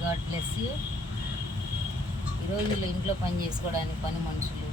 God bless you. ఈ రోజుల్లో ఇంట్లో పని చేసుకోవడానికి పని మనుషులు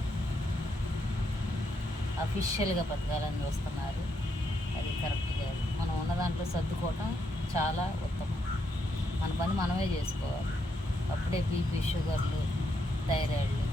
అఫీషియల్గా బతకాలని చూస్తున్నారు. అది కరెక్ట్ కాదు. మనం ఉన్న దాంట్లో సర్దుకోవటం చాలా ఉత్తమం. మన పని మనమే చేసుకోవాలి. అప్పుడే బీపీ, షుగర్లు, థైరాయిడ్లు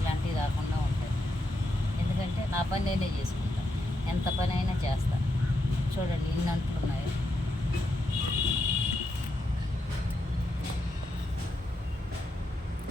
ఇలాంటివి రాకుండా ఉంటాయి. ఎందుకంటే నా పని నేనే చేసుకుంటాను. ఎంత పని అయినా చేస్తాను. చూడండి ఇన్ని అంట్లు ఉన్నాయి.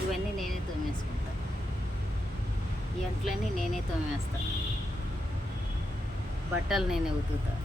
ఇవన్నీ నేనే తోమేసుకుంటాను. ఈ అంట్లన్నీ నేనే తోమేస్తాను. బట్టలు నేనే ఉతుకుతాను.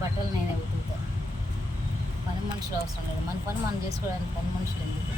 బట్టలు నేనే ఉతుకుతాను. పని మనుషులు అవసరం లేదు. మన పని మనం చేసుకోవడానికి పని మనుషులు ఎందుకు?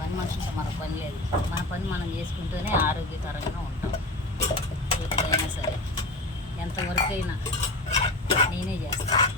పని మనుషులతో మనకు పని లేదు. మన పని మనం చేసుకుంటూనే ఆరోగ్యకరంగా ఉంటాం. ఎప్పుడైనా సరే ఎంతవరకు అయినా నేనే చేస్తాను.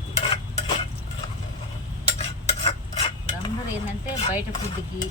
ఇప్పుడు అందరూ ఏంటంటే బయట ఫుడ్కి,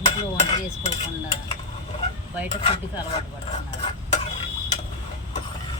ఇంట్లో వంట చేసుకోకుండా బయట ఫుడ్కి అలవాటు పడుతున్నారు.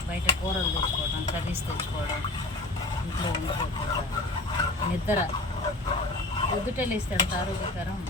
బయట కూరలు తెచ్చుకోవడం, కర్రీస్ తెచ్చుకోవడం, ఇంట్లో వండుకోకుండా నిద్ర పొద్దుటే లేస్తే ఎంత ఆరోగ్యకరం.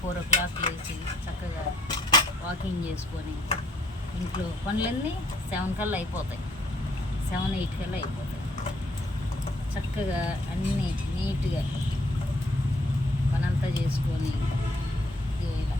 4 o'clock లేచి చక్కగా వాకింగ్ చేసుకొని ఇంట్లో పనులన్నీ 7 కల్లా అయిపోతాయి. 7, 8 కల్లా అయిపోతాయి. చక్కగా అన్నీ నీట్గా పనంతా చేసుకొని ఇలా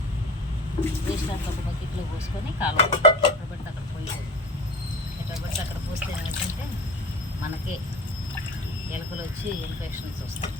వేస్ట్ అంతా ఒక బకెట్లో పోసుకొని కాలువ ఎక్కడ పడితే అక్కడ పోయకూడదు. ఎక్కడ పడితే అక్కడ పోస్తే ఏమవుతుంటే మనకే ఎలుకలు వచ్చి ఇన్ఫెక్షన్స్ వస్తాయి.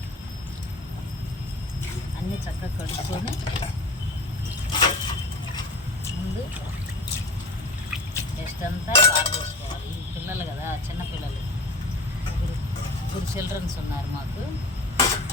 అన్నీ చక్కగా కడుక్కొని ముందు డస్ట్ అంతా పారబోసుకోవాలి. ఈ పిల్లలు కదా, చిన్నపిల్లలు, ముగ్గురు చిల్డ్రన్స్ ఉన్నారు మాకు.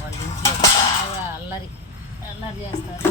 వాళ్ళ ఇంట్లో బాగా అల్లరి చేస్తారు.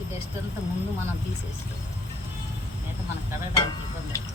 ఈ డస్ట్ అంతా ముందు మనం తీసేస్తాం, లేదా మనకు కడగడానికి ఇబ్బంది అవుతుంది.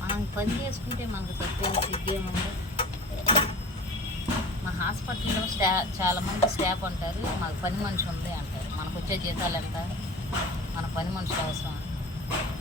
మనం పని చేసుకుంటే మనకు తప్పేం సిగ్గేముంది. మా హాస్పిటల్లో చాలామంది స్టాఫ్ అంటారు మాకు పని మనిషి ఉంది అంటారు. మనకు వచ్చే జీతాలు ఎంత? మన పని మనిషి అవసరం.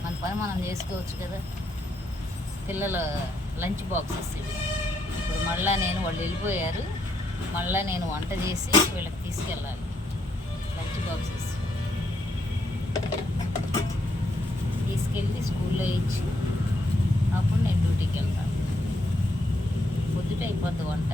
మన పని మనం చేసుకోవచ్చు కదా. పిల్లల లంచ్ బాక్సెస్ ఇవి. ఇప్పుడు మళ్ళీ వాళ్ళు వెళ్ళిపోయారు. మళ్ళీ నేను వంట చేసి వీళ్ళకి తీసుకెళ్ళాలి లంచ్ బాక్సెస్. తీసుకెళ్ళి స్కూల్లో ఇచ్చి అప్పుడు నేను డ్యూటీకి వెళ్తాను. పొద్దుట అయిపోద్ది వంట.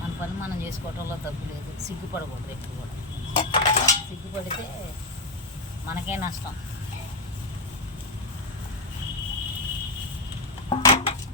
మన పని మనం చేసుకోవటంలో తప్పు లేదు. సిగ్గుపడకూడదు ఎప్పుడు కూడా. సిగ్గుపడితే మనకే నష్టం.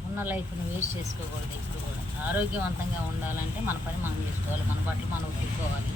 ఉన్న లైఫ్ని వేస్ట్ చేసుకోకూడదు ఎప్పుడు కూడా. ఆరోగ్యవంతంగా ఉండాలంటే మన పని మనం చేసుకోవాలి. మన బట్టలు మనం ఉతుక్కోవాలి.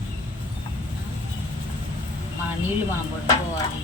మన నీళ్లు మనం పట్టుకోవాలి.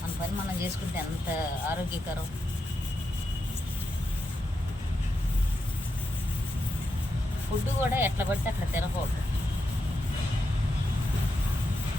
మన పని మనం చేసుకుంటే ఎంత ఆరోగ్యకరం. ఫుడ్ కూడా ఎట్లా పడితే అట్లా తినకూడదు.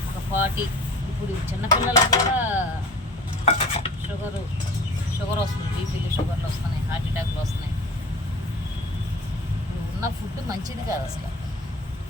ఒక 40 ఇప్పుడు చిన్నపిల్లలకు కూడా షుగర్ వస్తుంది. బీపీలు, షుగర్లు వస్తున్నాయి, హార్ట్ అటాక్లు వస్తున్నాయి. ఇప్పుడు ఉన్న ఫుడ్ మంచిది కాదు అసలు.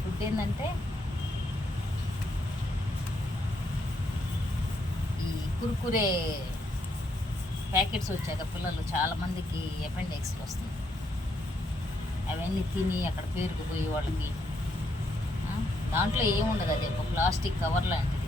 ఫుడ్ ఏంటంటే ఈ కుర్కురే ప్యాకెట్స్ వచ్చాక పిల్లలు చాలామందికి అపెండిక్స్లు వస్తుంది. అవన్నీ తిని అక్కడ పేరుకుపోయి వాళ్ళకి దాంట్లో ఏముండదు. అది ఒక ప్లాస్టిక్ కవర్ లాంటిది.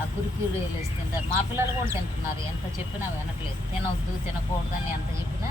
ఆ కుర్కురేలు వేసి తింటారు. మా పిల్లలు కూడా తింటున్నారు. ఎంత చెప్పినా వినట్లేదు. తినవద్దు, తినకూడదని ఎంత చెప్పినా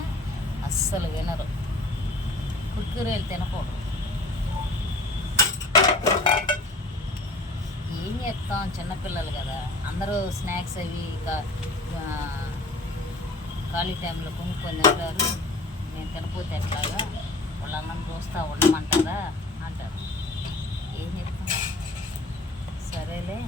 అస్సలు వినరు. కుర్కురేలు తినకూడదు. ఏం చెప్తాం, చిన్నపిల్లలు కదా. అందరూ స్నాక్స్ అవి ఖాళీ టైంలో కొనుక్కొని తింటారు. నేను తినపోతే ఎట్లాగా, వాళ్ళు అన్నం చూస్తా ఉండమంటారా అంటారు. ఏం చెప్తాం, సరేలే.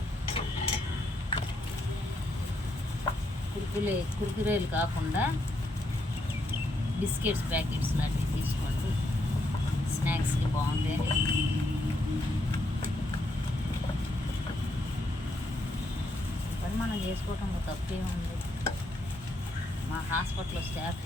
కుర్కురేలు కాకుండా బిస్కెట్స్ ప్యాకెట్స్ లాంటివి తీసుకోండి, స్నాక్స్కి బాగుంటాయి. పని మనం చేసుకోవటంలో తప్పేముంది. మా హాస్పిటల్లో స్టాఫ్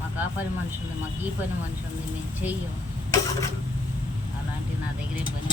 మాకు ఆ పని మనిషి ఉంది, మాకు ఈ పని మనిషి ఉంది, మేము చెయ్యం. అలాంటి నా దగ్గరే పని,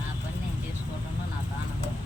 నా పని నేను చేసుకోవడంలో నాకు ఆనందం.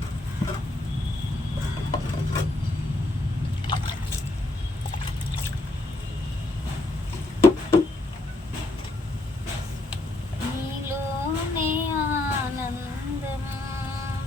నీలోనే ఆనందం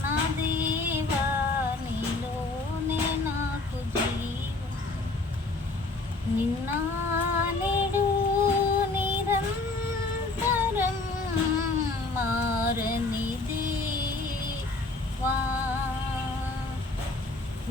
నా దేవా, నీలోనే నాకు జీవం, నిన్న నేడు నిరంతరం మారని దేవా,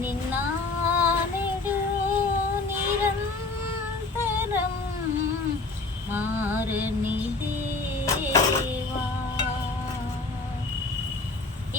నిన్న నేడు నిరంతరం మారని దేవా,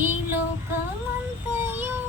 ఈ లోకమంతయు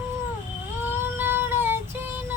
నడచిన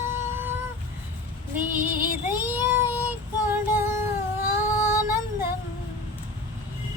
లేదయ్యా ఎక్కడ ఆనందం,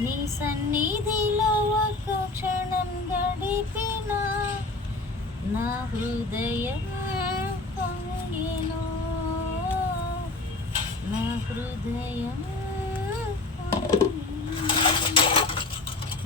నీ సన్నిధిలో ఒక క్షణం గడిపిన నా హృదయం పొంగెను, నా హృదయం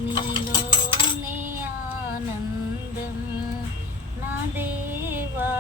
నీలోనే ఆనందం నా దేవా,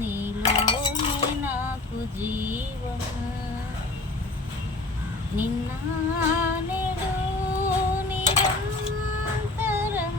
నీలోనే నాకు జీవం, నిన్న నేడు నిరంతరం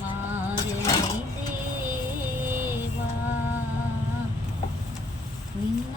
మారని దేవా, నిన్న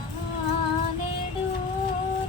నేడు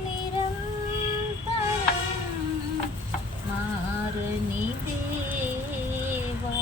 నిరంతరం మారని దేవా.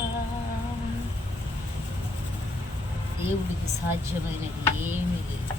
దేవుడికి సాధ్యమైనది ఏమీ లేదు.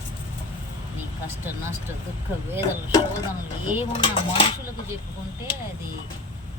నీ కష్ట నష్ట దుఃఖ వేదనలు శోధనలు ఏమున్నా మనుషులకు చెప్పుకుంటే అది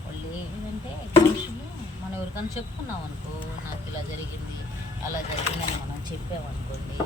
వాళ్ళు ఏంటంటే మనుషులు మనం ఎవరికైనా చెప్పుకున్నాం అనుకో, నాకు ఇలా జరిగింది అలా జరిగిందని మనం చెప్పామనుకోండి,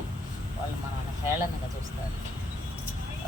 వాళ్ళు మనల్ని హేళనగా చూస్తారు.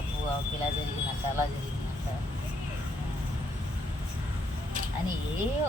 అప్పు ఆమెకి ఇలా జరిగిందంట అలా జరిగిందంట అని ఏవో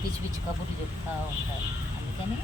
పిచ్చి పిచ్చి కబుర్లు చెప్తూ ఉంటారు. అందుకని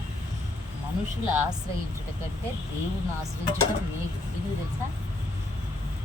మనుషులు ఆశ్రయించుట కంటే దేవుడిని ఆశ్రయించడం మేలు. ఎందుకు తెలుసా?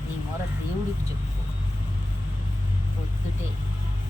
నీ మొర దేవుడికి చెప్పుకో. పొద్దుటే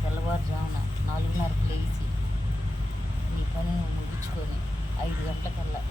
తెల్లవారుజామున 4:30కు లేచి నీ పని ముగించుకొని 5 గంటలకల్లా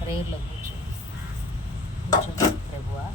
ప్రేయర్లో కూర్చొని ప్రభువా,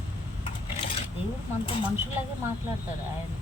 దేవుడు మనతో మనుషులాగే మాట్లాడతాడు. ఆయన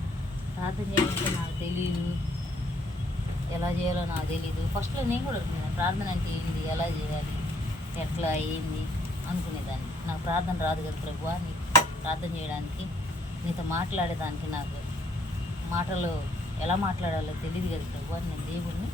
ప్రార్థన చేయాలంటే నాకు తెలియదు, ఎలా చేయాలో నాకు తెలియదు. ఫస్ట్లో నేను కూడా అనుకున్నాను, ప్రార్థన అంటే ఏంది, ఎలా చేయాలి, ఎట్లా ఏంది అనుకునేదాన్ని. నాకు ప్రార్థన రాదు కదా ప్రభువా, నీ ప్రార్థన చేయడానికి, నీతో మాట్లాడేదానికి నాకు మాటలు ఎలా మాట్లాడాలో తెలియదు కదా ప్రభువా, నేను దేవుడిని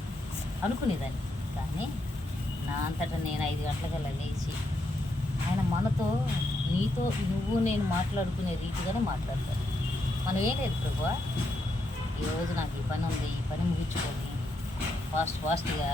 అనుకునేదాన్ని. కానీ నా అంతటా నేను 5 గంటలకల్లా లేచి ఆయన మనతో నీతో నువ్వు నేను మాట్లాడుకునే రీతిగానే మాట్లాడతాను. మనం ఏం లేదు ప్రభువా, ఈరోజు నాకు ఈ పని ఉంది, ఈ పని ముగించుకొని ఫాస్ట్గా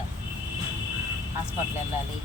హాస్పిటల్ వెళ్ళాలి,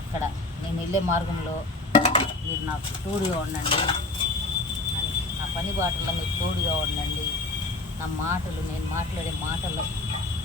అక్కడ నేను వెళ్ళే మార్గంలో మీరు నాకు తోడుగా ఉండండి అని, నా పని బాటల్లో మీరు తోడుగా ఉండండి, నా మాటలు నేను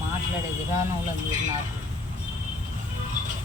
మాట్లాడే విధానంలో మీరు నాకు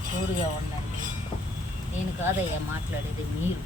తోడుగా ఉండండి, నేను కాదయ్యా మాట్లాడేది మీరు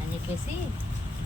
అని చెప్పేసి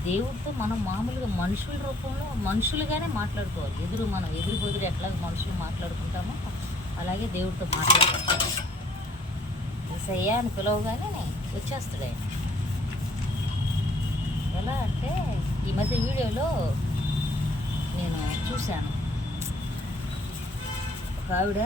దేవుడితో మనం మామూలుగా మనుషుల రూపంలో మనుషులుగానే మాట్లాడుకోవాలి. మనం ఎదురు బెదురు ఎట్లా మనుషులు మాట్లాడుకుంటామో అలాగే దేవుడితో మాట్లాడుకుంటాం. యేసయ్యా అని పిలవగానే వచ్చేస్తాడు ఆయన. ఎలా అంటే ఈ మధ్య వీడియోలో నేను చూశాను, ఒక ఆవిడ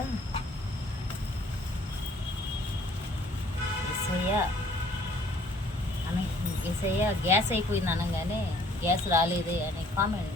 యేసయ్య గ్యాస్ అయిపోయింది అనగానే గ్యాస్ రాలేదే అనే కామెంట్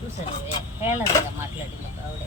చూశాను. హేళనగా మాట్లాడింది ఒక ఆవిడ.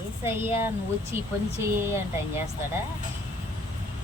యేసయ్య నువ్వు వచ్చి ఈ పని చేయి అంటే ఆయన చేస్తాడా?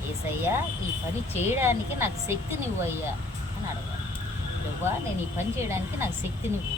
యేసయ్య ఈ పని చేయడానికి నాకు శక్తినివ్వు అయ్యా అని అడగాలి. నువ్వా నేను ఈ పని చేయడానికి నాకు శక్తినివ్వు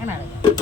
అని అడగాలి.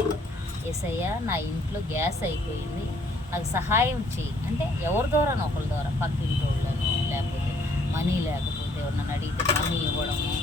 యేసయ్య నా ఇంట్లో గ్యాస్ అయిపోయింది, నాకు సహాయం చేయి అంటే ఎవరి ద్వారా ఒకరి ద్వారా పక్కింటి వాళ్ళను లేకపోతే మనీ లేకపోతే ఎవరన్నా అడిగితే మనీ ఇవ్వడము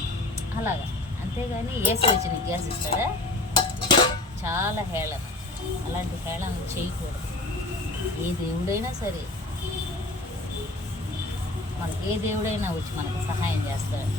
అలాగా. అంతేగాని ఏసు వచ్చి నీకు గ్యాస్ ఇస్తాడా? చాలా హేళన. అలాంటి హేళన చేయకూడదు. ఏ దేవుడైనా సరే, మనకి ఏ దేవుడైనా వచ్చి మనకి సహాయం చేస్తాడు.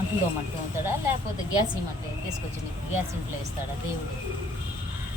అంటులో మట్టి అవుతాడా లేకపోతే గ్యాస్ ఇవ్వమంటే తీసుకొచ్చి నీకు గ్యాస్ ఇంట్లో ఇస్తాడా దేవుడు?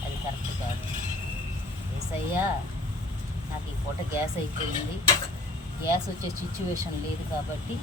అది కరెక్ట్ కాదు. ఏసయ్యా నాకు ఈ పూట గ్యాస్ అయిపోయింది, గ్యాస్ వచ్చే సిచ్యువేషన్ లేదు కాబట్టి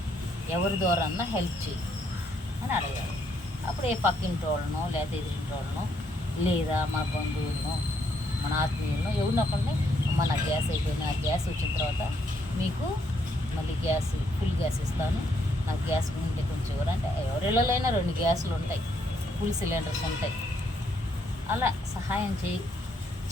ఎవరి ద్వారా అన్నా హెల్ప్ చేయి అని అడగాలి. అప్పుడు ఏ పక్కింటి వాళ్ళనో లేకపోతే ఎదురింటి వాళ్ళనో లేదా మన బంధువులను మన ఆత్మీయులను ఎవరినో ఒకరిని, అమ్మ నాకు గ్యాస్ అయిపోయింది, నాకు గ్యాస్ వచ్చిన తర్వాత మీకు మళ్ళీ ఫుల్ గ్యాస్ ఇస్తాను, నాకు గ్యాస్ ఉంటే కొంచెం ఎవరంటే ఎవరిళ్ళైనా 2 గ్యాసులు ఉంటాయి, ఫుల్ సిలిండర్స్ ఉంటాయి. అలా సహాయం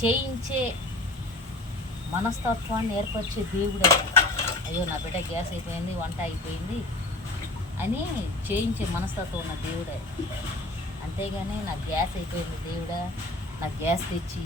చేయించే మనస్తత్వాన్ని ఏర్పరిచే దేవుడే. అయ్యో నా బిడ్డ గ్యాస్ అయిపోయింది, వంట అయిపోయింది అని చేయించే మనస్తత్వం ఉన్న దేవుడే. అంతేగాని నాకు గ్యాస్ అయిపోయింది దేవుడా, నాకు గ్యాస్ తెచ్చి,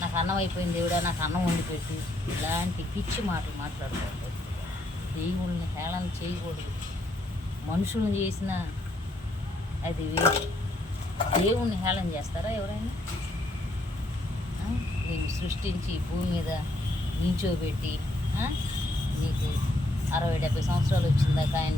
నాకు అన్నం అయిపోయింది దేవుడా, నాకు అన్నం వండి పెట్టి, ఇలాంటి పిచ్చి మాటలు మాట్లాడకూడదు. దేవుళ్ళని హేళన చేయకూడదు. మనుషులను చేసిన అది వేరు. దేవుణ్ణి హేళన చేస్తారా ఎవరైనా? నేను సృష్టించి భూమి మీద నించోబెట్టి నీకు 60-70 సంవత్సరాలు వచ్చిందాక ఆయన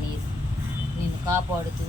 నిన్ను కాపాడుతూ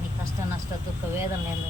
నీ కష్ట నష్ట దుఃఖ వేదన లేదు,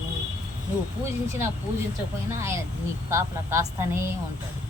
నువ్వు పూజించినా పూజించకపోయినా ఆయన నీకు కాపలా కాస్తానే ఉంటాడు.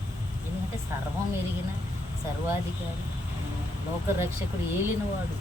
ఎందుకంటే సర్వం ఎరిగిన సర్వాధికారి, లోకరక్షకుడు, ఏలినవాడు.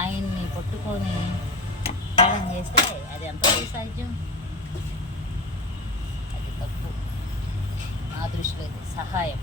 ఆయన్ని పట్టుకొని హేళన చేస్తే అది ఎంత సాధ్యం? అది తప్పు. నా దృష్టిలో అయితే సహాయం,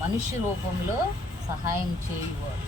మనుష్య రూపంలో సహాయం చేయువాడు.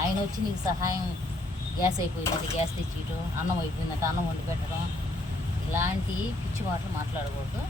ఆయన వచ్చి నీకు సహాయం, గ్యాస్ అయిపోయిందంటే గ్యాస్ తెచ్చియటం, అన్నం అయిపోయిందంటే అన్నం వండి పెట్టడం, ఇలాంటి పిచ్చి మాటలు మాట్లాడకూడదు.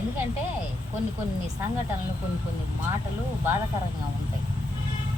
ఎందుకంటే కొన్ని సంఘటనలు, కొన్ని మాటలు బాధాకరంగా ఉంటాయి.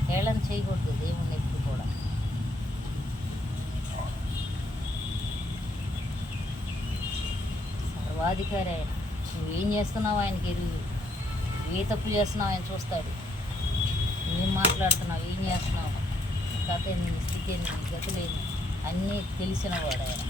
హేళన చేయకూడదు దేవుణ్ణి ఎప్పుడు కూడా. సర్వాధికారి ఆయన. నువ్వేం చేస్తున్నావు ఆయనకి ఎరుగు, ఏ తప్పు చేస్తున్నావు ఆయన చూస్తాడు. నువ్వేం మాట్లాడుతున్నావు, ఏం చేస్తున్నావు, కథ ఏంది, నీ స్థితి ఏంది, నీ గతులేని అన్నీ తెలిసిన వాడు ఆయన.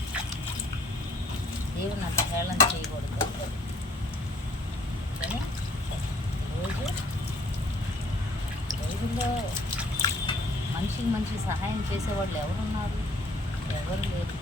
దేవుని అంత హేళన చేయకూడదు. కానీ రోజుల్లో మనిషికి సహాయం చేసేవాళ్ళు ఎవరున్నారు? ఎవరు లేరు.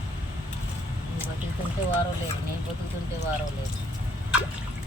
నువ్వు బతుకుతుంటే వారో లేదు, నేను బతుకుతుంటే వారో లేదు.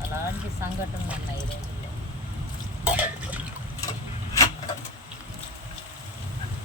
అలాంటి సంఘటనలు ఉన్నాయి ఈ రోజుల్లో.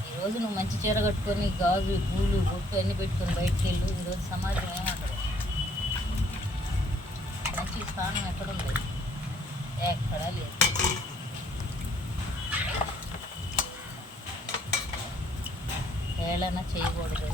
ఈరోజు నువ్వు మంచి చీర కట్టుకొని గాజు పూలు బొట్టు అన్నీ పెట్టుకొని బయటికి వెళ్ళు, ఈరోజు సమాజం ఏమంటారు? మంచి స్థానం ఎక్కడుంది? ఎక్కడా లేదు. హేళన చేయకూడదు.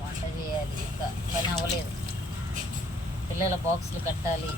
వంట చేయాలి, ఇంకా పని అవ్వలేదు, పిల్లల బాక్సులు కట్టాలి.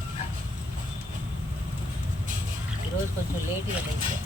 ఈరోజు కొంచెం లేట్గా లేచా.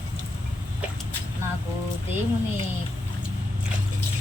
నాకు దేవుని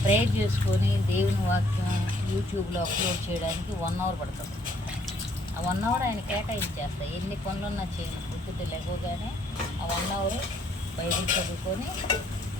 ప్రేయర్ చేసుకొని దేవుని వాక్యం యూట్యూబ్లో అప్లోడ్ చేయడానికి 1 అవర్ పడుతుంది. ఆ 1 అవర్ ఆయన కేటాయించేస్తా. ఎన్ని పనులున్నా చేయను. పొద్దుట లేవగానే ఆ 1 అవర్ బైబిల్ చదువుకొని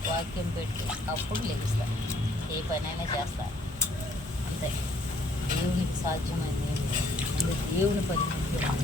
వాక్యం పెట్టి అప్పుడు లెగిస్తాను. ఏ పనైనా చేస్తాను. అంతే. దేవునికి సాధ్యమైంది ముందు దేవుని పని ముఖ్యం.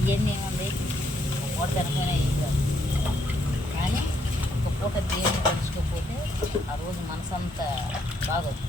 ఇవన్నీ ఏముంది, ఒక పూట తినకపోయినా ఏం కాదు. కానీ ఒక పూట దేవుని పంచుకోకపోతే ఆ రోజు మనసంతా బాగోదు.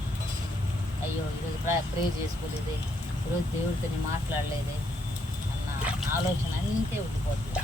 అయ్యో ఈరోజు ప్రేయర్ చేసుకోలేదే, ఈరోజు దేవుడితో మాట్లాడలేదే అన్న ఆలోచన అంతే ఉండిపోతుంది.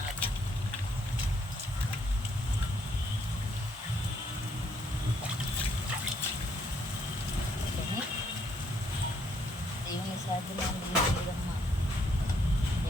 దేవుని సాధ్యమా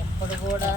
ఎప్పుడు కూడా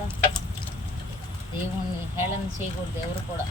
దేవుణ్ణి హేళన చేయకూడదు. ఎవరు కూడా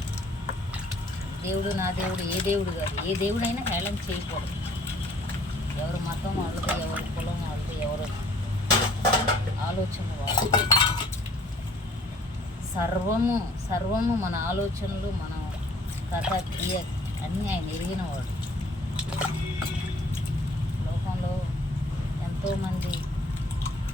దేవుడు నా దేవుడు ఏ దేవుడు కాదు, ఏ దేవుడైనా హేళన చేయకూడదు. ఎవరు మతం వాళ్ళది, ఎవరు కులం వాళ్ళది, ఎవరు ఆలోచన వాళ్ళది. సర్వము మన ఆలోచనలు, మన కథ క్రియ అన్నీ ఆయన ఎరిగినవాడు. ఎంతోమంది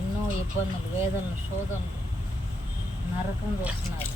ఎన్నో ఇబ్బందులు, వేదనలు, శోధనలు, నరకం చూస్తున్నారు.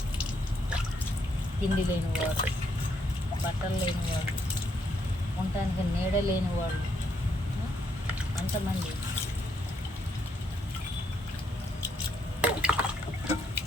తిండి లేని వాళ్ళు, బట్టలు లేని వాళ్ళు, ఉండటానికి నీడ లేని వాళ్ళు ఎంతమంది.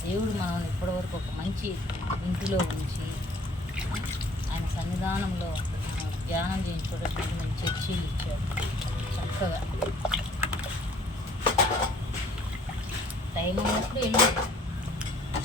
దేవుడు మనల్ని ఇప్పటివరకు ఒక మంచి ఇంటిలో ఉంచి ఆయన సన్నిధానంలో మనం ధ్యానం చేయించుకోవడానికి మనం చర్చీలు ఇచ్చాడు. చక్కగా టైం ఉన్నప్పుడు వెళ్ళాడు,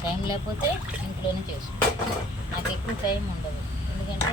టైం లేకపోతే ఇంట్లోనే చేసుకుంటాను. నాకు ఎక్కువ టైం ఉండదు, ఎందుకంటే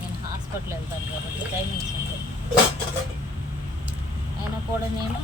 నేను హాస్పిటల్ వెళ్తాను కాబట్టి టైమింగ్స్ ఉండదు. అయినా కూడా నేను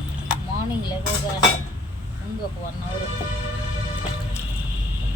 మార్నింగ్ లేవగానే ముందు ఒక 1 అవర్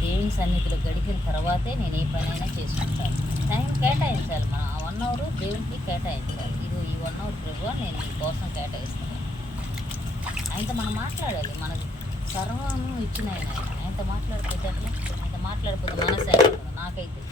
దేవుని సన్నిధిలో గడిపిన తర్వాతే నేను ఏ పనైనా చేసుకుంటాను. టైం కేటాయించాలి, మనం ఆ 1 అవర్ దేవునికి కేటాయించాలి. ఇది ఈ 1 అవర్ ప్రభువా నేను నీ కోసం కేటాయిస్తాను. ఆయనతో మనం మాట్లాడాలి. మనకు సర్వం ఇచ్చిన ఆయనతో మాట్లాడిపోతే అట్లా, ఆయనతో మాట్లాడిపోతే మనసు అయిపోతుంది. నాకైతే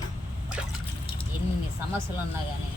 ఎన్ని సమస్యలు ఉన్నా కానీ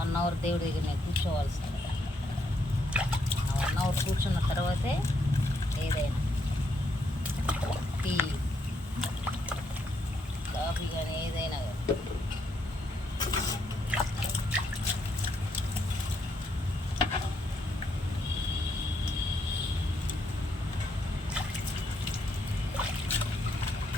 1 అవర్ దేవుడి దగ్గర నేను కూర్చోవాల్సింది. ఆ 1 అవర్ కూర్చున్న తర్వాతే ఏదైనా టీ, కాఫీ కానీ ఏదైనా కానీ.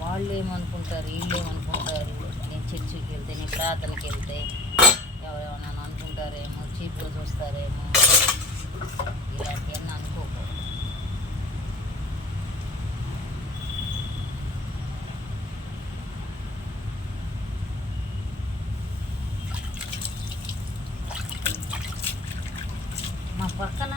వాళ్ళు ఏమనుకుంటారు, వీళ్ళు ఏమనుకుంటారు, నేను చర్చికి వెళ్తే, నేను ప్రార్థనకి వెళ్తే ఎవరేమన్నా అనుకుంటారేమో, చీప్గా చూస్తారేమో, ఇలాంటివన్నీ అనుకోకూడదు. మా పక్కన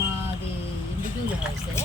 మాది ఇండివిజువల్ హౌసే,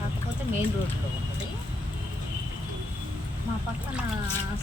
కాకపోతే మెయిన్ రోడ్లో ఉంటుంది. మా పక్కన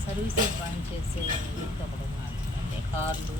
సర్వీసింగ్ పని చేసే వ్యక్తి ఒకడు ఉన్నాడు. అంటే కార్లు,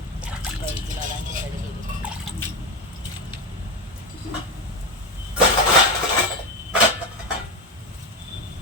బైకులు అలాంటి అడిగేవి.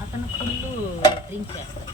అతను ఫుల్ డ్రింక్ చేస్తాడు.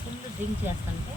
ఫుల్ డ్రింక్ చేస్తుంటే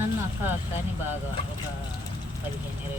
నన్ను అక్క అక్క అని బాగా ఒక 15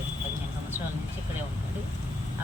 సంవత్సరాల నుంచి ఇక్కడే ఉంటాడు.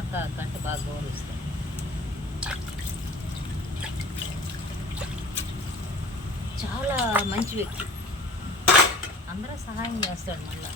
అక్క అక్క అంటే బాగా గౌరవిస్తాడు. చాలా మంచి వ్యక్తి, అందరూ సహాయం చేస్తాడు. మళ్ళీ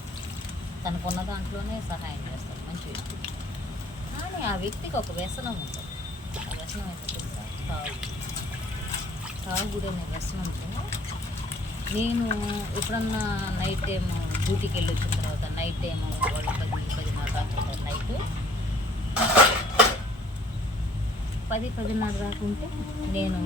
తనకున్న దాంట్లోనే సహాయం చేస్తాడు, మంచి వ్యక్తి. కానీ ఆ వ్యక్తికి ఒక వ్యసనం ఉంటుంది. ఆ వ్యసనం ఏంటో తెలుసా? తాగుడు అనే వ్యసనంతో నేను ఎప్పుడన్నా నైట్ టైం డ్యూటీకి వెళ్ళి వచ్చిన తర్వాత నైట్ టైం వాళ్ళు 10-10:30 దాకా నైట్ 10-10:30 దాకా ఉంటే నేను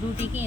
డ్యూటీకి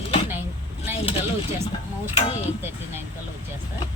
వెళ్ళి 9 కల్లా వచ్చేస్తాను. మోస్ట్లీ 8:30-9 కల్లా వచ్చేస్తాను.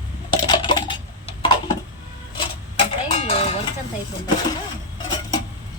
ఆ టైంలో వర్క్ అంతా అయిపోయిన తర్వాత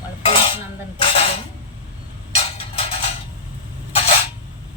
వాళ్ళ ఫ్రెండ్స్ని అందరిని పెట్టుకొని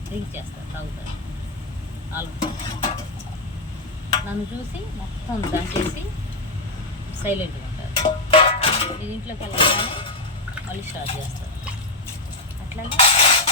డ్రింక్ చేస్తారు, తాగుతారు. వాళ్ళు నన్ను చూసి మొత్తం దాచేసి సైలెంట్గా ఉంటారు. నేను ఇంట్లోకి వెళ్ళగానే మళ్ళీ స్టార్ట్ చేస్తారు. అట్లాగే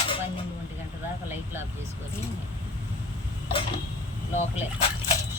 12-1 గంట దాకా లైట్లు ఆఫ్ చేసుకొని లోపలే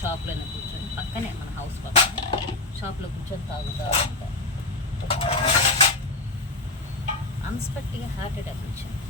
షాప్లోనే కూర్చొని, పక్కనే మన హౌస్ పక్కనే షాప్లో కూర్చొని తాగుతూ ఉంటారు. అన్ఎక్స్పెక్టెడ్గా హార్ట్ అటాక్ వచ్చింది.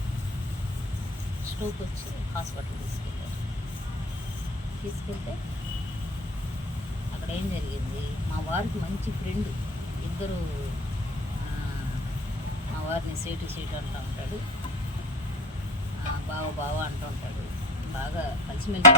స్ట్రోక్ వచ్చి హాస్పిటల్ తీసుకెళ్తే అక్కడ ఏం జరిగింది, మా వారికి మంచి ఫ్రెండ్, ఇద్దరు మా వారిని సేటు అంటూ ఉంటాడు, బావ అంటూ ఉంటాడు. బాగా కలిసిమెలిసి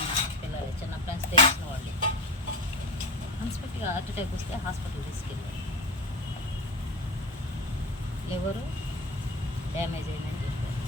ఉన్న పిల్లలు, చిన్నప్పటి నుంచి తెలిసిన వాళ్ళు. అన్ఎక్స్పెక్టెడ్గా హార్ట్ అటాక్ వస్తే హాస్పిటల్ తీసుకెళ్ళారు. లివరు డ్యామేజ్ అయిందని చెప్పారు.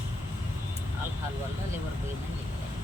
ఆల్కహాల్ వల్ల లివర్ పోయిందని చెప్పారు.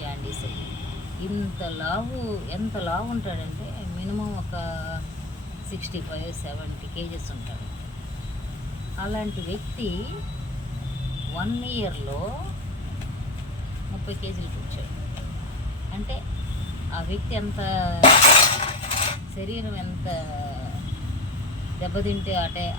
జాండీస్ అయ్యి ఎంత లావు ఉంటాడంటే మినిమం ఒక 65-70 కేజెస్ ఉంటాడు. అలాంటి వ్యక్తి 1 ఇయర్లో 30 కేజీలకు వచ్చాడు. అంటే ఆ వ్యక్తి ఎంత శరీరం ఎంత దెబ్బతింటే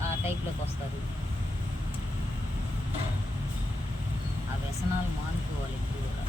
ఆ టైప్లోకి వస్తారు. ఆ వ్యసనాలు మానుకోవాలి. ఇప్పుడు కూడా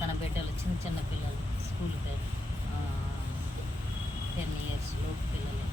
తన బిడ్డలు చిన్న చిన్న పిల్లలు స్కూల్కి 10 years లోపు పిల్లలు,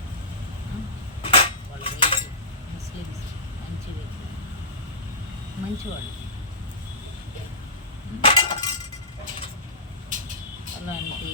వాళ్ళ వ్యక్తి ముస్లిమ్స్ మంచి వ్యక్తి, మంచివాళ్ళు. అలాంటి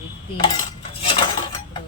వ్యక్తి ఇప్పుడు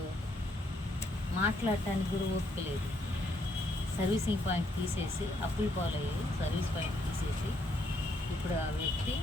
మాట్లాడటానికి కూడా ఓపిక లేదు. సర్వీసింగ్ పాయింట్ తీసేసి అప్పులు పాలయ్యి సర్వీస్ పాయింట్ తీసేసి ఇప్పుడు ఆ వ్యక్తి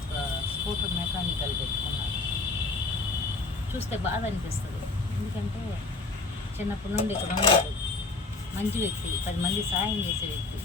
ఒక స్కూటర్ మెకానికల్ పెట్టుకున్నాడు. చూస్తే బాధ అనిపిస్తుంది. ఎందుకంటే చిన్నప్పటి నుండి ఇక్కడ ఉన్నాడు, మంచి వ్యక్తి, 10 మంది సాయం చేసే వ్యక్తి,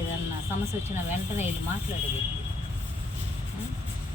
ఏదన్నా సమస్య వచ్చినా వెంటనే వెళ్ళి మాట్లాడే వ్యక్తి,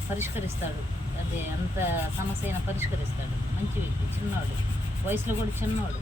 పరిష్కరిస్తాడు. అదే అంత సమస్య అయినా పరిష్కరిస్తాడు. మంచి వ్యక్తి, చిన్నవాడు, వయసులో కూడా చిన్నవాడు,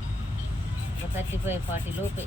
ఒక 35-40 లోపే.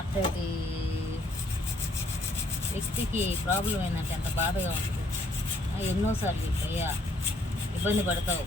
అతడి వ్యక్తికి ప్రాబ్లం ఏంటంటే ఎంత బాధగా ఉంటుంది. ఎన్నోసార్లు చెప్పయ్యా, ఇబ్బంది పడతావు,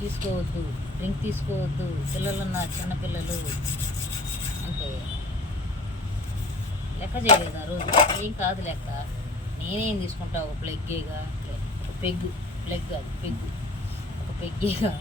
తీసుకోవద్దు, డ్రింక్ తీసుకోవద్దు, పిల్లలున్న చిన్నపిల్లలు అంటే లెక్క చేయలేదు. ఆ రోజు ఏం కాదు లెక్క, నేనేం తీసుకుంటావు, ఒక ప్లెగ్గేగా, ఒక ప్లెగ్ కాదు పెగ్గు, ఒక పెగ్గేగా,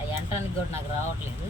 అవి అంటానికి కూడా నాకు రావట్లేదు.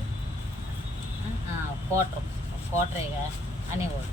క్వార్టరేగా అనేవాడు.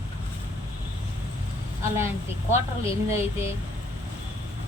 అలాంటి క్వార్టర్లు 8 అయితే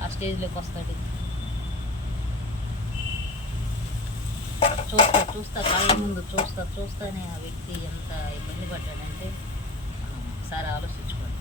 ఆ స్టేజ్లోకి వస్తాడు. చూస్తా కళ్ళ ముందు చూస్తానే ఆ వ్యక్తి ఎంత ఇబ్బంది పడ్డాడంటే మనం ఒకసారి ఆలోచించుకోండి.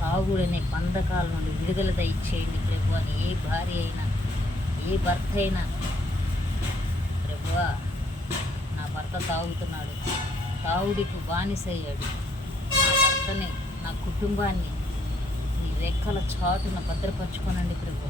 తాగుడనే బంధకాల నుండి విడుదల దయచేయండి ప్రభు అని ఏ భార్య అయినా, ఏ భర్త అయినా, ప్రభువా నా భర్త తాగుతున్నాడు, తాగుడికి బానిసయ్యాడు, నా భర్తని, నా కుటుంబాన్ని నీ రెక్కల చాటున భద్రపరచుకోనండి ప్రభు.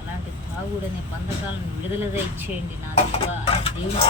అలాంటి తాగుడనే బంధకాలను విడుదల దయచేయండి నా దేవా అని దేవుని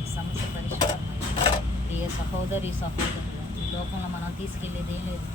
ఈ సమస్య పరిష్కారం అయ్యింది. ఏ సహోదరులు, ఈ లోకంలో మనం తీసుకెళ్ళేది ఏం లేదు.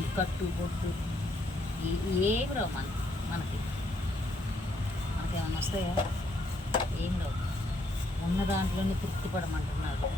ఈ కట్టు బొట్టు ఏమి రావు మనకేమన్నా వస్తాయా? ఏం రావు. ఉన్న దాంట్లోనే తృప్తి పడమంటున్నాడు.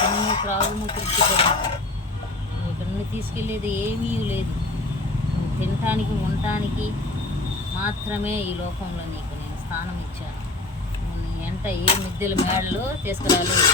చిన్న త్రాగును తృప్తి పడమంటాడు. నువ్వు ఇక్కడ తీసుకెళ్ళేది ఏమీ లేదు. నువ్వు తినటానికి, ఉండటానికి మాత్రమే ఈ లోకంలో నీకు నేను స్థానం ఇచ్చాను. నువ్వు నీ ఎంట ఏ మిద్దెల మేడలు తీసుకురాలేవు,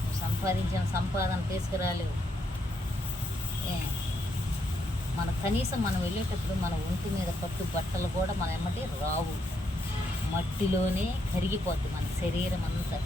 నువ్వు సంపాదించిన సంపాదన తీసుకురాలేవు. మన కనీసం మనం వెళ్ళేటప్పుడు మన ఒంటి మీద పట్టు బట్టలు కూడా మన ఎమ్మటి రావు, మట్టిలోనే కరిగిపోద్ది. మన శరీరం అంతా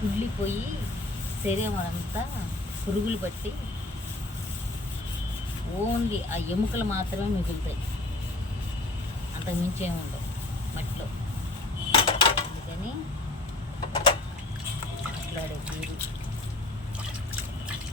కుళ్ళిపోయి శరీరం అంతా పురుగులు పట్టి ఓన్లీ ఆ ఎముకలు మాత్రమే మిగులుతాయి, అంతకు మించి ఏముండవు మట్టిలో. అందుకని మాట్లాడే తీరు,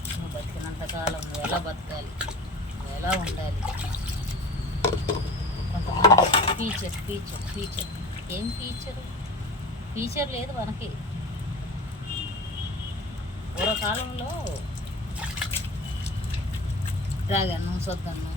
నువ్వు బతికినంతకాలం నువ్వు ఎలా బతకాలి, నువ్వు ఎలా ఉండాలి. కొంతమంది ఫీచర్ ఏం ఫీచర్ లేదు మనకి. పూర్వకాలంలో రాగన్నం, సొద్దన్నం,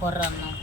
కొర్రన్నం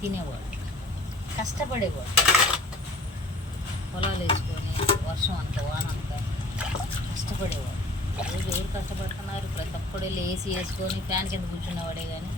తినేవాడు, కష్టపడేవాడు. పొలాలు వేసుకొని వర్షం అంత వాన అంత కష్టపడేవాడు. రోజు ఎవరు కష్టపడుతున్నారు? ప్రతి ఒక్కడు వెళ్ళి ఏసీ వేసుకొని ఫ్యాన్ కింద కూర్చునేవాడే. కానీ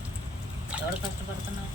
ఎవరు కష్టపడుతున్నారు?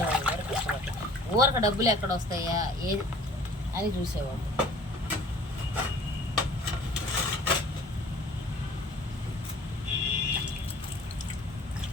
ఎవరు కష్టపడుతున్నారు? ఊరికి డబ్బులు ఎక్కడ వస్తాయా ఏది అని చూసేవాడు.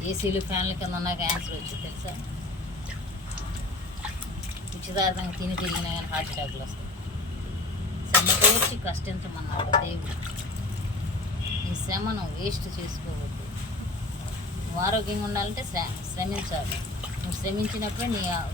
ఏసీలు ఫ్యాన్ల కింద ఉన్న క్యాన్సర్ వచ్చి తెలుసా? నిశ్చితార్థంగా తిరిగినా కానీ హార్ట్ అటాక్లు వస్తాయి. శ్రమ కోర్చి కష్టించమన్నాడు దేవుడు. నీ శ్రమను వేస్ట్ చేసుకోవద్దు. నువ్వు ఆరోగ్యంగా ఉండాలంటే శ్రమించాలి. నువ్వు శ్రమించినప్పుడే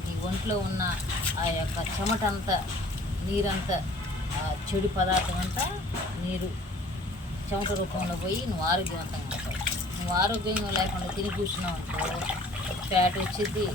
నీ ఒంట్లో ఉన్న ఆ యొక్క చెమటంతా, నీరంతా, చెడు పదార్థం అంతా నీరు చెమట రూపంలో పోయి నువ్వు ఆరోగ్యవంతంగా ఉంటావు. నువ్వు ఆరోగ్యంగా లేకుండా తిని కూర్చున్నావు అనుకో, ఫ్యాట్ వచ్చింది,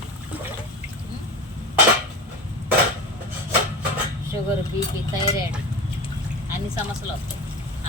షుగర్, బీపీ, థైరాయిడ్ అన్ని సమస్యలు వస్తాయి.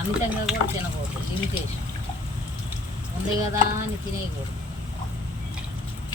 అమితంగా కూడా తినకూడదు, లిమిటేషన్ ఉంది కదా అని తినేయకూడదు.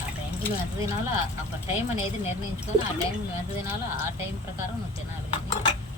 ఆ టైంకి నువ్వు ఎంత తినాలో ఒక టైం అనేది నిర్ణయించుకొని ఆ టైంకి నువ్వు ఎంత తినాలో ఆ టైం ప్రకారం నువ్వు తినాలి. కానీ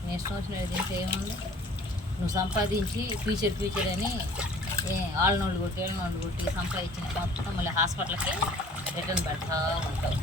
నేను ఇష్టం వచ్చిన తింటే ఏముంది? నువ్వు సంపాదించి ఫ్యూచర్ అని ఆళ్ళనోళ్ళు కొట్టి సంపాదించిన మొత్తం మళ్ళీ హాస్పిటల్కి రిటర్న్ పెడతా ఉంటావు.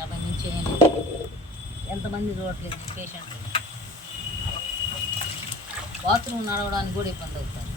యాభై నుంచి ఏం లేదు. ఎంతమంది చూడట్లేదు పేషెంట్లు. బాత్రూమ్ నడవడానికి కూడా ఇబ్బంది అవుతుంది.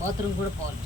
బాత్రూమ్ కూడా పోవాలి.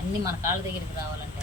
అన్నీ మన కాళ్ళ దగ్గరికి రావాలంటే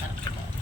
కరెక్ట్ కాదు.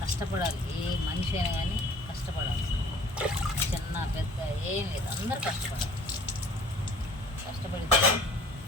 కష్టపడాలి. ఏ మనిషి అయినా కానీ కష్టపడాలి. చిన్న పెద్ద ఏం లేదు, అందరూ కష్టపడాలి. కష్టపడితే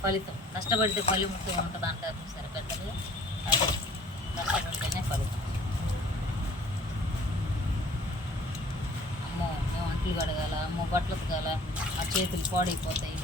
ఫలితం, కష్టపడితే ఫలితం ఉంటుంది అంటారు సరే పెద్దలు. అది కష్టపడితేనే ఫలితం. అమ్మో మేము అంట్లు కడగాల, అమ్మో బట్టలు ఉతకాల, ఆ చేతులు పాడైపోతాయి,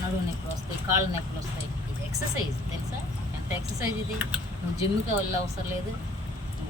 నడువు నొప్పులు వస్తాయి, కాళ్ళ నొప్పులు వస్తాయి. ఇది ఎక్సర్సైజ్ తెలుసా? ఎంత ఎక్సర్సైజ్ ఇది. నువ్వు జిమ్కి వెళ్ళే అవసరం లేదు,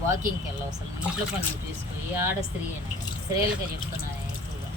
వాకింగ్కి వెళ్ళే అవసరం లేదు. ఇంట్లో పనులు చేసుకో. ఏ ఆడ స్త్రీ అయినా కానీ, స్త్రీలకే చెప్తున్నా ఎక్కువగా.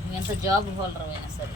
నువ్వు ఎంత జాబ్ హోల్డర్ అయినా సరే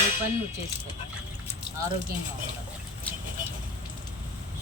నీ పని నువ్వు చేసుకో, ఆరోగ్యంగా ఉంటావు.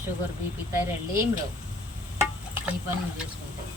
షుగర్, బీపీ, థైరాయిడ్ ఏమి రావు నీ పని నువ్వు చేసుకుంటావు.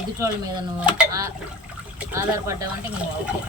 ఎదుటోళ్ళ మీద నువ్వు ఆధారపడ్డావంటే నువ్వు అవుతావు.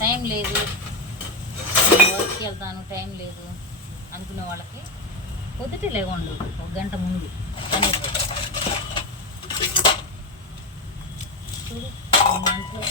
టైం లేదు, వర్క్కి వెళ్తాను టైం లేదు అనుకునే వాళ్ళకి పొద్దుటే లేకుండా ఒక గంట ముందు అనేది చూడు. 2 గంటలు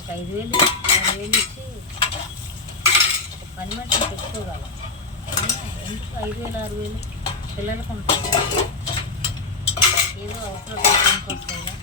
ఒక 5,000 6,000 ఇచ్చి ఒక పని మనిషిని పెట్టుకోగలం. ఎందుకు 5,000 6,000? పిల్లలకు ఉంటాయి, ఏదో అవసరం పనికి వస్తాయిగా.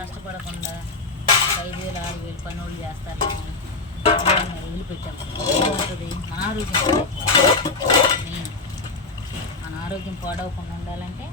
కష్టపడకుండా 5,000 6,000 పని వాళ్ళు చేస్తారు. వదిలిపెట్టాము ఏమవుతుంది? మన ఆరోగ్యం మెయిన్. మన ఆరోగ్యం పాడవకుండా ఉండాలంటే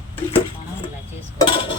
మనం ఇలా చేసుకోవాలి.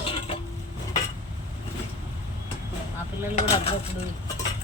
మా పిల్లలు కూడా అప్పుడప్పుడు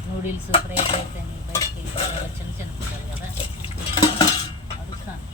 నూడిల్స్, ఫ్రైడ్ రైస్ అని బయటకి వెళ్ళి చిన్న పిల్లలు కదా అడుగుతాను.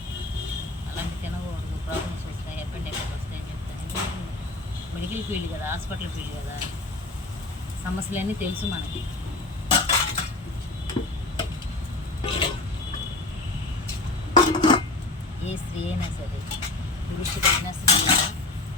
అలాంటి తినకూడదు, ప్రాబ్లమ్స్ వస్తాయి, అపెండిక్స్ వస్తాయి అని చెప్తాను. మెడికల్ ఫీల్డ్ కదా, హాస్పిటల్ ఫీల్డ్ కదా, సమస్యలన్నీ తెలుసు మనకి. ఏ స్త్రీ అయినా సరే, పురుషుడైనా స్త్రీ అయినా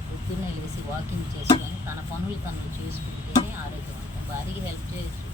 పొద్దున్నే లేచి వాకింగ్ చేసుకొని తన పనులు తను చేసుకుంటేనే ఆరోగ్యవంతం. భార్యకి హెల్ప్ చేయొచ్చు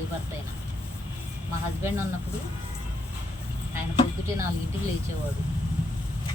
ఏ భర్త అయినా. మా హస్బెండ్ ఉన్నప్పుడు ఆయన పొద్దుటే 4 లేచేవాడు,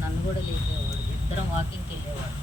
నన్ను కూడా లేచేవాడు. ఇద్దరం వాకింగ్కి వెళ్ళేవాడు.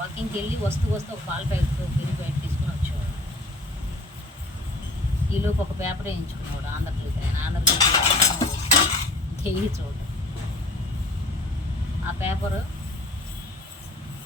వాకింగ్కి వెళ్ళి వస్తూ ఒక పాల ప్యాకెట్, పెరుగు ప్యాకెట్ తీసుకుని వచ్చేవాడు. ఈలోపు ఒక పేపర్ వేయించుకునేవాడు. ఆంధ్రజ్యోతి చోట ఆ పేపరు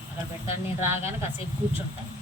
అక్కడ పెట్టాను. నేను రాగానే కాసేపు కూర్చుంటాను.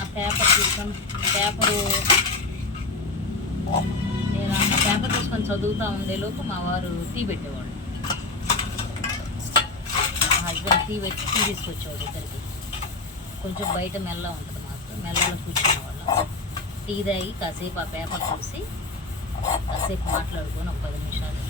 ఆ పేపర్ తీసుకొని నేను ఆ పేపర్ తీసుకొని చదువుతూ ఉండేలోపు మా వారు టీ పెట్టేవాడు. మా హస్బెండ్ టీ తీసుకొచ్చేవాడు. ఇద్దరికి కొంచెం బయట మెల్ల ఉంటుంది, మాకు మెల్లలో కూర్చునేవాళ్ళం. టీ తాగి కాసేపు ఆ పేపర్ చూసి కాసేపు మాట్లాడుకొని ఒక 10 నిమిషాలు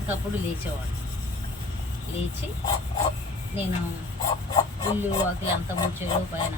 ఇంకప్పుడు లేచేవాడు. లేచి నేను ఇల్లు వాకిలి అంతా ముచ్చేడు పైన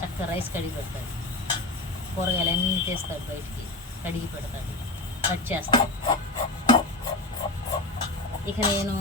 చక్కగా రైస్ కడిగి పెడతాడు. కూరగాయలు అన్నీ తీస్తాడు, బయటికి కడిగి పెడతాడు, కట్ చేస్తాడు. ఇక నేను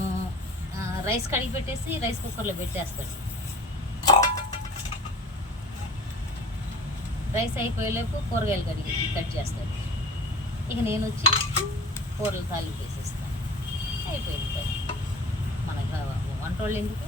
రైస్ కడిగి పెట్టేసి రైస్ కుక్కర్లో పెట్టేస్తాడు. రైస్ అయిపోయేలోపు కూరగాయలు కడిగి కట్ చేస్తాడు. ఇక నేను వచ్చి కూరలు తాలింపు వేసేస్తాను. అయిపోయింది. మనకు వంట వాళ్ళు ఎందుకు?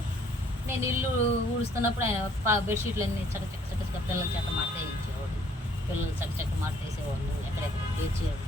నేను ఇల్లు ఊడుస్తున్నప్పుడు ఆయన బెడ్షీట్లు అన్నీ చక్క పిల్లల చేత మాట వేయించేవాడు. పిల్లలు చక్క మాట వేసేవాళ్ళు, ఎక్కడెక్కడ తెచ్చేవాళ్ళు,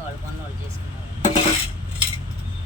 వాళ్ళు పనులు చేసుకునేవాళ్ళు.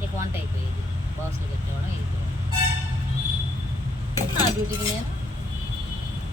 ఇక వంట అయిపోయేది, బాక్సులు పెట్టేవాడు, వెళ్ళిపోయాడు. నా డ్యూటీకి నేను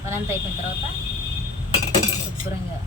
పని అంతా అయిపోయిన తర్వాత శుభ్రంగా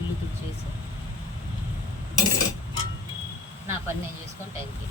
ఇల్లు తుడిచేసి నా పని నేను చేసుకొని టైంకి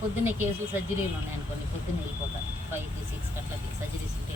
పొద్దున్నే కేసులు సర్జరీలు ఉన్నాయనుకోండి, పొద్దున్నే వెళ్ళిపోతాను 5 6 గంటలకి సర్జరీస్ ఉంటే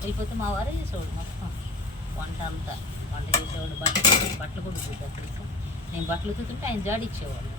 వెళ్ళిపోతే మా వారే చేసేవాడు మొత్తం వంట అంతా. వంట చేసేవాడు, బట్టలు కూడా చూద్దాం తెలుసు. నేను బట్టలు ఉతుకుతుంటే ఆయన జాడిచ్చేవాడు,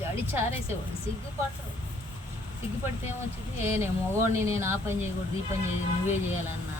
జాడిచ్చి ఆరేసేవాడు. సిగ్గుపడితే ఏమొచ్చింది, నేను మగవాడిని, నేను ఆ పని చేయకూడదు, ఈ పని చేయ, నువ్వే చేయాలన్న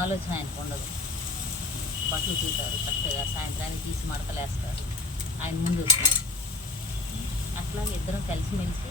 ఆలోచన ఆయనకు ఉండదు. బట్టలు ఉతుకుతారు చక్కగా, సాయంత్రానికి తీసి మడతలేస్తారు, ఆయన ముందు వస్తుంది. అట్లాగే ఇద్దరం కలిసిమెలిసి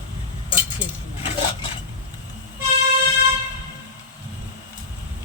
వర్క్ చేస్తున్నాం.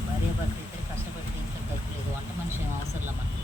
భార్య భర్త ఇద్దరు కష్టపడితే ఇంకా డబ్బు లేదు. వంట మనిషి ఏం అవసరంలా మనకి.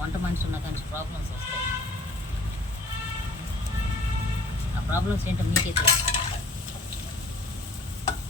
వంట మనిషి ఉన్న కానీ ప్రాబ్లమ్స్ వస్తాయి. ఆ ప్రాబ్లమ్స్ ఏంటో మీకే తెలుసు.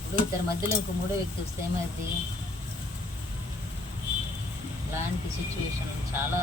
ఇప్పుడు ఇద్దరి మధ్యలో ఇంకో మూడో వ్యక్తి వస్తే ఏమైంది? ఇలాంటి సిచ్యువేషన్ చాలా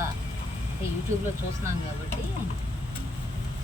అంటే యూట్యూబ్లో చూస్తున్నాం కాబట్టి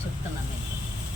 చెప్తున్నాను మీకు.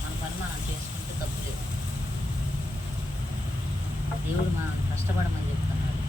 మన పని మనం చేసుకుంటే తప్పు లేదు. దేవుడు మనం కష్టపడమని చెప్తున్నాడు.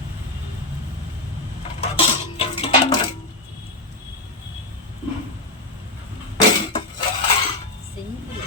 సింపుల్.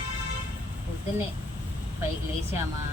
పొద్దున్నే పైకి లేచామా,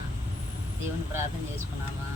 దేవుని ప్రార్థన చేసుకున్నామా,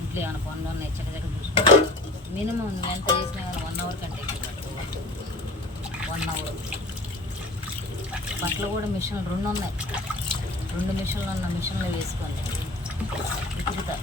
ఇంట్లో ఏమైనా పనులు ఉన్నాయి చక్కచక్క చూసుకున్నామా. మినిమం నువ్వు ఎంత చేసినా కానీ 1 అవర్ కంటే ఎక్కువ 1 అవర్. బట్టలు కూడా మిషన్లు 2 ఉన్నాయి. 2 మిషన్లు ఉన్న మిషన్లో వేసుకొని ఉతుకుతా.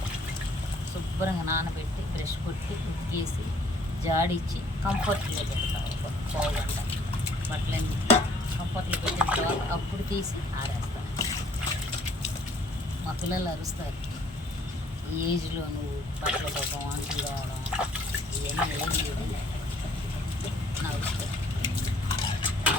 శుభ్రంగా నానబెట్టి బ్రష్ కొట్టి ఉతికేసి జాడిచ్చి కంఫర్ట్లో పెడతా. ఒక పావు గంట బట్టలన్నీ కంఫర్ట్లో పెట్టిన తర్వాత అప్పుడు తీసి ఆరేస్తాను. మా పిల్లలు అరుస్తారు, ఈ ఏజ్లో నువ్వు బట్టల కోసం అంచులు రావడం ఇవన్నీ ఏం లేదు. నా ఇష్టం,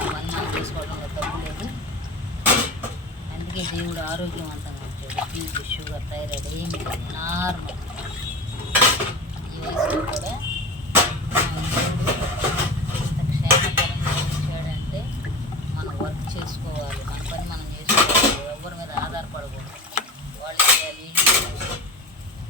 ఇవన్నీ మనం చేసుకోవడంలో తప్పు లేదు. అందుకే దేవుడు ఆరోగ్యవంతంగా ఉంటాడు. బీపీ, షుగర్, థైరాయిడ్ ఏమి లేదు, నార్మల్. ఈ వయసులో కూడా దేవుడు ఇంత క్షేమకరంగా ఇచ్చాడంటే మనం వర్క్ చేసుకోవాలి, మన పని మనం చేసుకోవాలి. ఎవరి మీద ఆధారపడకూడదు. వాళ్ళు చేయాలి,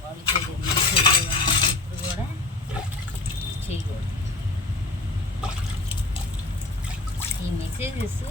వాళ్ళు చేయలేదు, ఇది చేయలేదు అని ఇప్పుడు కూడా చేయకూడదు. ఈ మెసేజెస్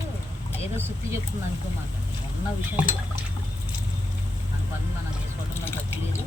ఏదో శుద్ధి చెప్తుంది అనుకోమాకండి, ఉన్న విషయం మన పని మనం చేసుకోవడంలో తప్పు లేదు.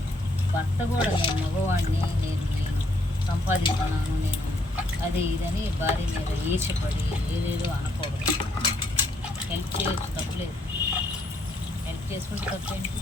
భర్త కూడా నేను మగవాడిని, నేను సంపాదిస్తున్నాను, నేను అదే ఇదని భార్య మీద ఈర్చపడి ఏదేదో అనకూడదు. హెల్ప్ చేయొచ్చు, తప్పులేదు. హెల్ప్ చేసుకుంటే తప్పేంటి?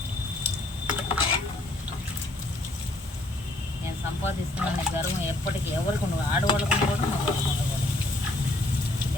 నేను సంపాదిస్తున్నాను గర్వం ఎప్పటికీ ఎవరికి ఉండదు. ఆడవాళ్ళకు ఉండకూడదు, మగవాళ్ళకు ఉండకూడదు.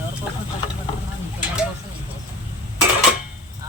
ఎవరి కోసం కష్టపడుతున్నా? నీ పిల్లల కోసం, నీ కోసం.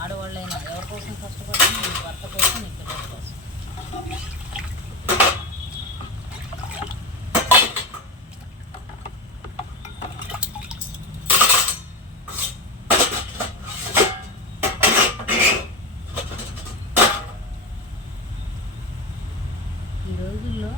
ఆడవాళ్ళైనా ఎవరి కోసం కష్టపడుతున్నా? నీ భర్త కోసం, నీ పిల్లల కోసం. ఈ రోజుల్లో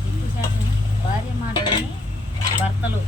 ఎక్కువ శాతం భార్య మాటలని భర్తలు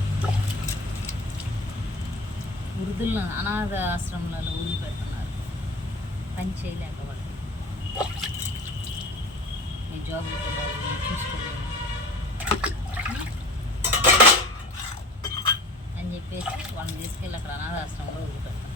వృద్ధులను అనాథ ఆశ్రమాలలో వదిలిపెడుతున్నారు, పని చేయలేక. వాళ్ళు నేను జాబ్కి వెళ్ళాలి, నేను చూసుకోలేను అని చెప్పేసి వాళ్ళని తీసుకెళ్ళి అక్కడ అనాథ ఆశ్రమంలో వదిలిపెడుతున్నారు.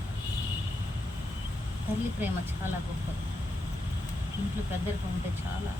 తల్లి ప్రేమ చాలా గొప్పది. ఇంట్లో పెద్దరికం ఉంటే చాలా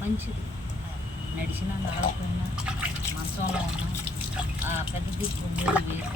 మంచిది. నడిచినా నడవకపోయినా మంచంలో ఉన్నా ఆ పెద్ద దిక్కు ఉండేది వేరు.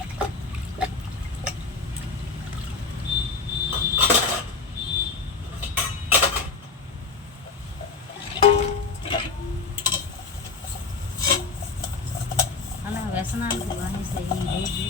అలా వ్యసనాలకు బానిసే ఈరోజు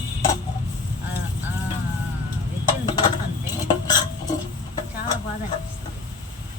ఆ వ్యక్తులను చూస్తుంటే చాలా బాధ అనిపిస్తుంది.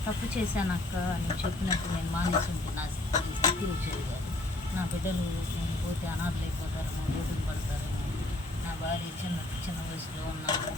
తప్పు చేశాను అక్క, నేను చెప్పినట్టు నేను మానేసింది, నా స్థితి వచ్చేది కాదు. నా బిడ్డలు నేను పోతే అనాథలైపోతారేమో, రోడ్డును పడతారేమో, నా భార్య చిన్న వయసులో ఉన్నారు,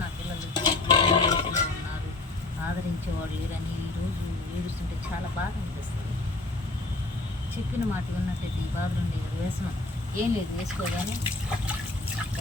నా పిల్లలు వయసులో ఉన్నారు, ఆదరించేవాళ్ళు లేరని ఈరోజు ఏడుస్తుంటే చాలా బాధ అనిపిస్తుంది. చెప్పిన మాట విన్నట్టయితే ఈ బాధలు ఉండేది. వ్యసనం ఏం లేదు, వేసుకోగానే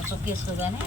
చొక్క వేసుకోగానే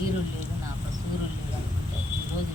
వీరుడు లేదు, నాకు సూర్యుడు లేదు అనుకుంటే ఈరోజు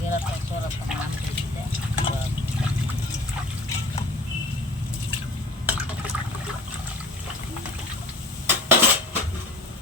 వీరత్వం సూరత్వం నాన్న తెచ్చితే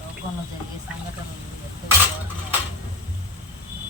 లోకంలో జరిగే సంఘటనలు ఎంతో ఘోరంగా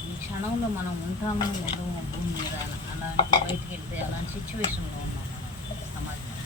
ఈ క్షణంలో మనం ఉంటాము ఉండము భూమి మీద అలాంటి బయటికి వెళ్తే అలాంటి సిచ్యువేషన్లో ఉన్నాం మనం సమాజంలో.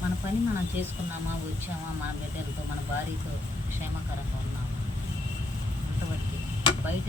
మన పని మనం చేసుకున్నామా, వచ్చామా, మన బిడ్డలతో మన భార్యతో క్షేమకరంగా ఉన్నామా అంతవరకు. బయట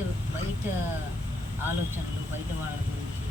ఆలోచనలు, బయట వాళ్ళ గురించి,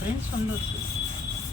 ఫ్రెండ్స్ ఉండొచ్చు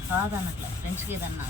కాదన్నట్ల. ఫ్రెండ్స్కి ఏదన్నా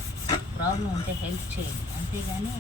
ప్రాబ్లం ఉంటే హెల్ప్ చేయండి, అంతేగాని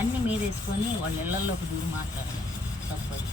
అన్నీ మీద వేసుకొని వాళ్ళ ఇళ్లలోకి దూరం మాట్లాడడం తప్పదు.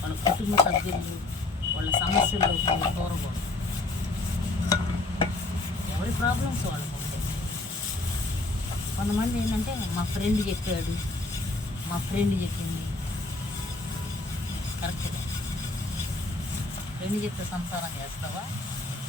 వాళ్ళ కుటుంబ సభ్యులు వాళ్ళ సమస్యల్లోకి కోరకూడదు. ఎవరి ప్రాబ్లమ్స్ వాళ్ళకు ఉంటాయి. కొంతమంది ఏంటంటే మా ఫ్రెండ్ చెప్పాడు, మా ఫ్రెండ్ చెప్పింది. కరెక్ట్గా ఫ్రెండ్ చెప్తే సంసారం చేస్తావా?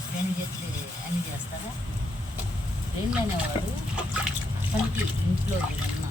ఫ్రెండ్ చెప్తే అన్నీ చేస్తావా? ఫ్రెండ్ అనేవాడు అతనికి ఇంట్లో ఏదన్నా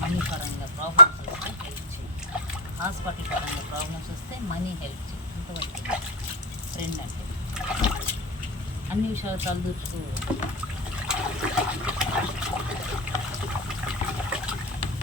మనీ పరంగా ప్రాబ్లమ్స్ వస్తే హెల్ప్ చేయి, హాస్పిటల్ పరంగా ప్రాబ్లమ్స్ వస్తే మనీ హెల్ప్ చేయి, ఇంతవరకు ఫ్రెండ్ అంటే. అన్ని విషయాలు తలదూర్చుకో.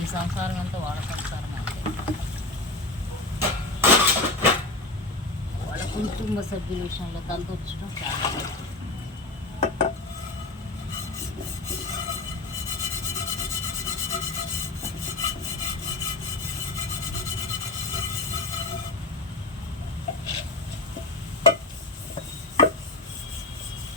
ఈ సంసారం అంతా వాళ్ళ సంసారం అంటే. వాళ్ళ కుటుంబ సభ్యుల విషయంలో తలదూర్చడం చాలా మంచిది.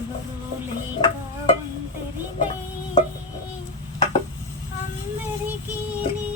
ఎవరు లేక ఒంటరినై అందరికీ నీ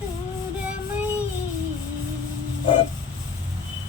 దూరమై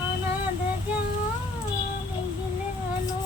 అనాథగా మిగిలాను.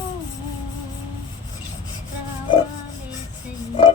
రావాలేసయ్యా,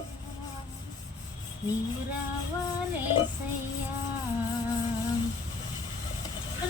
నీవు రావాలేసయ్యా,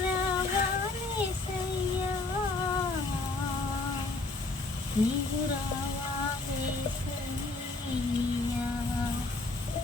రావాలేసయ్యా, నీవు రావాలేసయ్యా.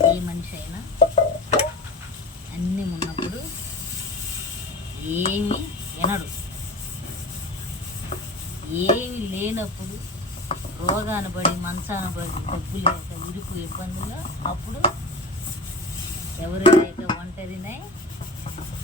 ఏ మనిషి అయినా అన్నీ ఉన్నప్పుడు ఏమి వినడు, ఏమి లేనప్పుడు రోగాన పడి మంచాన పడి డబ్బు లేక ఇరుకు ఇబ్బందులు అప్పుడు ఎవరు లేక ఒంటరినై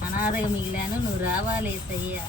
అనాథగా మిగిలాను, నువ్వు రావాలి ఏసయ్యా.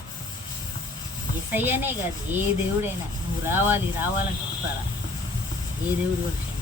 ఏసయ్యనే కాదు, ఏ దేవుడైనా నువ్వు రావాలని చూస్తారా? ఏ దేవుడు విషయం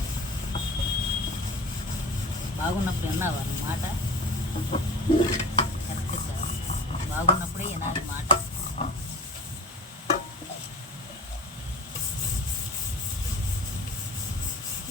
బాగున్నప్పుడు విన్నావా నువ్వు మాట? కరెక్ట్ కదా, బాగున్నప్పుడే వినాలి మాట.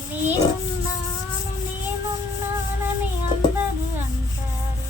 నేనున్నానని అందరూ అంటారు,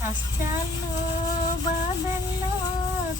కష్టాల్లో బాధల్లో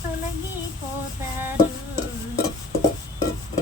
తొలగిపోతారు.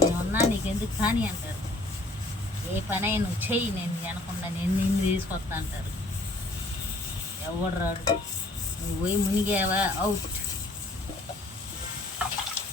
నేనున్నా నీకెందుకు కానీ అంటారు. ఏ పని అయినా నువ్వు చెయ్యి, నేను అనకుండా నేను నిన్ను తీసుకొస్తా అంటారు. ఎవడు రాడు, నువ్వు పోయి మునిగావా అవుట్.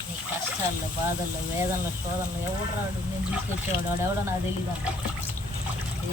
నీ కష్టాల్లో బాధల్లో వేదనలో శోధనలో ఎవడు రాడు, నేను తీసుకొచ్చేవాడు వాడు ఎవడో నాకు తెలియదు అంటారు.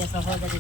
ఏ సహోదరి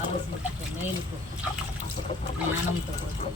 ఆలోచించుకో, మేలుకో, జ్ఞానంతో పోతే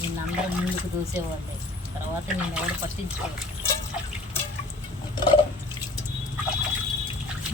నిన్నందరం ముందుకు దూసేవాళ్ళే, తర్వాత నేను ఎవడు పట్టించుకోవాలి.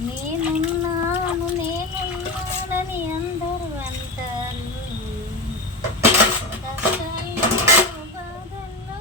నేనున్నానని అందరూ అంటారు, కష్టాల్లో బాధల్లో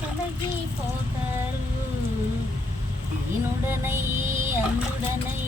తొలగిపోతారు. దీనుడనై అందుడనై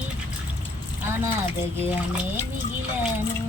అనాథగానే మిగిలాను,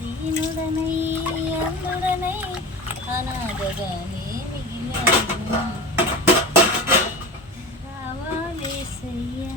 దీనుడనై అందుడనై అనాథగానే మిగిలాను. రావాలేసయ్యా,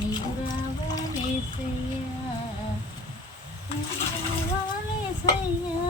నీవు రావాలేసయ్యా, రావాలేసయ్యా,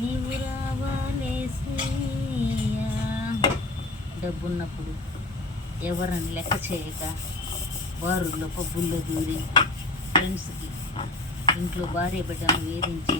నీవు రావాలేసయ్యా. డబ్బున్నప్పుడు ఎవరని లెక్క చేయక బారుల్లో పబ్బుల్లో దూరి ఫ్రెండ్స్కి ఇంట్లో భార్య బిడ్డను వేధించి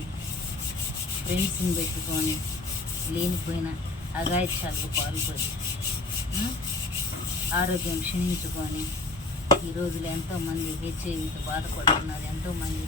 ఫ్రెండ్స్ని పెట్టుకొని లేనిపోయిన అఘాయిత్యాలకు పాల్పడి ఆరోగ్యం క్షీణించుకొని ఈ రోజులు ఎంతోమంది హెచ్ఐవితో బాధపడుతున్నారు, ఎంతోమంది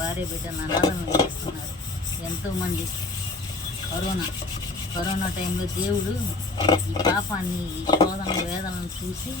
భార్య బిడ్డలను అనాథనం చేస్తున్నారు, ఎంతోమంది కరోనా టైంలో దేవుడు ఈ పాపాన్ని, ఈ శోధన వేదనను చూసి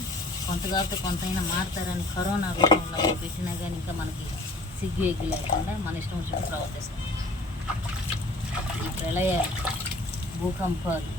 కొంతకాకపోతే కొంతైనా మారుతారని కరోనా రూపంలో పెట్టినా కానీ ఇంకా మనకి సిగ్గు ఎగ్గు లేకుండా మన ఇష్టం వచ్చినట్టు ప్రవర్తిస్తాం. ఈ ప్రళయాలు, భూకంపాలు,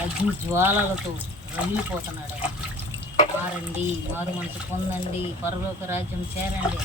అగ్ని జ్వాలలతో రగిలిపోతున్నాడు ఆయన. మారండి, మారు మనసు పొందండి, పరలోక రాజ్యం చేరండి.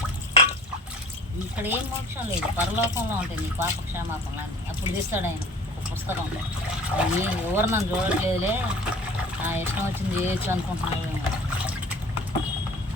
ఇక్కడ ఏం మోక్షం లేదు, పరలోకంలో ఉంటాయి నీ పాప క్షమాపణలు. అప్పుడు తీస్తాడు ఆయన ఒక పుస్తకం. ఏం వివరణ చూడట్లేదులే, నా ఇష్టం వచ్చింది చేయొచ్చు అనుకుంటున్నాను.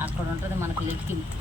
అక్కడ ఉంటుంది మనకు లెక్కింపు.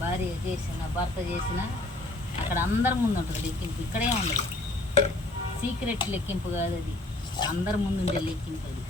భార్య చేసిన, భర్త చేసిన అక్కడ అందరి ముందు ఉంటుంది లెక్కింపు. ఇక్కడే ఉండదు, సీక్రెట్ లెక్కింపు కాదు అది, అందరి ముందు ఉండే లెక్కింపు అది.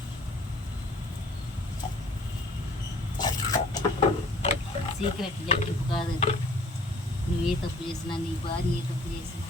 సీక్రెట్ లెక్కింపు కాదు అది. నువ్వు ఏ తప్పు చేసినా, నీ భార్య ఏ తప్పు చేసినా,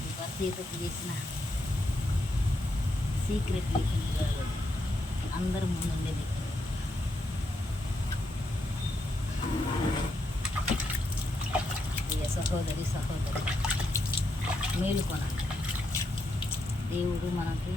నీ భర్త ఏ తప్పు చేసినా సీక్రెట్ లెక్కింపు కాదు అది, అందరి ముందు ఉండే లెక్కింపు. సహోదరి మేలుకొనండి. దేవుడు మనకి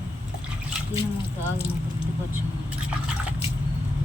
తినము, తాగుము, తృప్తిపరచుము,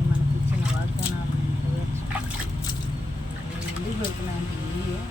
మనకి ఇచ్చిన వాగ్దానాలను నెరవేర్చు. ఎందుకు పెడుతున్నాయంటే వీడియో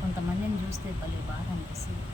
కొంతమందిని చూస్తే భలే బాధ అనిపిస్తుంది.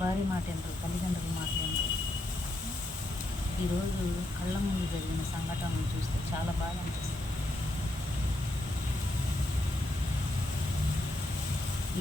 భార్య మాట ఎంటారు, తల్లిదండ్రుల మాట ఎంటారు. ఈరోజు కళ్ళ ముందు జరిగిన సంఘటనలు చూస్తే చాలా బాధ అనిపిస్తుంది.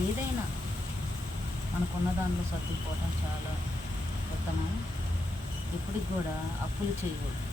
ఏదైనా మనకున్న దానిలో సర్దుకుపోవటం చాలా ఉత్తమం. ఇప్పటికి కూడా అప్పులు చేయకూడదు.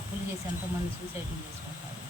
అప్పులు చేసి ఎంతోమంది సూసైడ్లు చేసుకుంటారు.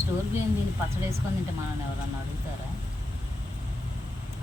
స్టోర్ బియ్యం దీన్ని పచ్చడి వేసుకొని తింటే మనల్ని ఎవరన్నా అడుగుతారా?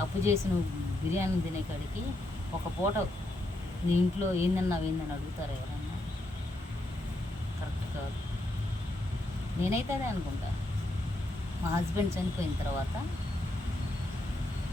అప్పు చేసి నువ్వు బిర్యానీ తినే కాడికి ఒక పూట నీ ఇంట్లో ఏందన్నావు ఏందని అడుగుతారా ఎవరన్నా? కరెక్ట్ కాదు. నేనైతే అదే అనుకుంటా. మా హస్బెండ్ చనిపోయిన తర్వాత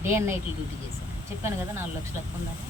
డే అండ్ నైట్ డ్యూటీ చేశాను. చెప్పాను కదా 4 లక్షలు అప్పు ఉందని.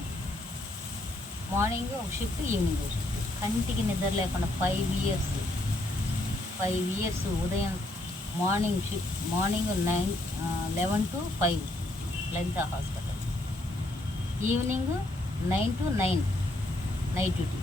మార్నింగ్ ఒక షిఫ్ట్, ఈవినింగ్ ఒక షిఫ్ట్, కంటికి నిద్ర లేకుండా 5 ఇయర్స్. ఉదయం morning shift, morning 11 to 5 Lalitha hospital, evening 9 to 9 night duty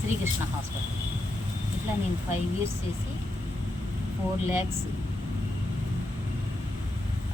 Srikrishna hospital. ఇట్లా నేను 5 ఇయర్స్ చేసి 4 lakhs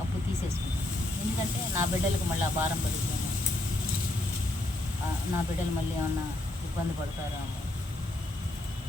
అప్పు తీసేసుకున్నాను. ఎందుకంటే నా బిడ్డలకు మళ్ళీ ఆ భారం పడుతుంది, నా బిడ్డలు మళ్ళీ ఏమన్నా ఇబ్బంది పడతారేమో,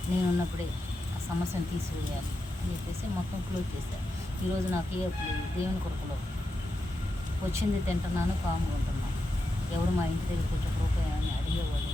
నేనున్నప్పుడే ఆ సమస్యను తీసివేయాలి అని చెప్పేసి మొత్తం క్లోజ్ చేశాను. ఈరోజు నాకు ఏ అప్పు లేదు. దేవుని కొరకులో వచ్చింది తింటున్నాను, కామ్గా ఉంటున్నాను. ఎవడు మా ఇంటి దగ్గరికి వచ్చే రూపాయి అని అడిగేవాళ్ళు.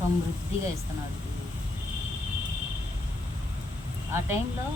సమృద్ధిగా ఇస్తున్నాడు దేవుడు. ఆ టైంలో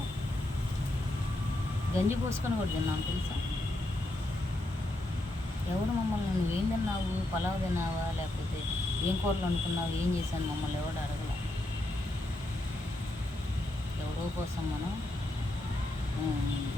గంజి పోసుకొని కూడా తిన్నాను తెలుసా. ఎవడు మమ్మల్ని నువ్వేం తిన్నావు, పలావ్ తిన్నావా, లేకపోతే ఏం కూరలు అనుకున్నావు, ఏం చేశాను మమ్మల్ని ఎవడు అడగల. ఎవడో కోసం మనం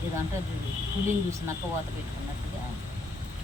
ఏదంటే పులిని చూసి నక్కవాత పెట్టుకున్నట్టుగా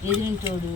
ఎదురింటోడు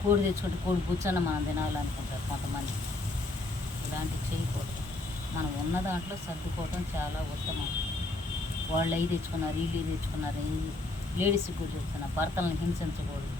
కోడి తెచ్చుకుంటే కోడి పుచ్చన్న మనం తినాలనుకుంటారు కొంతమంది. ఇలాంటివి చేయకూడదు. మనం ఉన్న దాంట్లో సర్దుకోవటం చాలా ఉత్తమం. వాళ్ళు అవి తెచ్చుకున్నారు, వీళ్ళు తెచ్చుకున్నారు. లేడీస్కి కూడా చెప్తున్నా, భర్తలను హింసించకూడదు.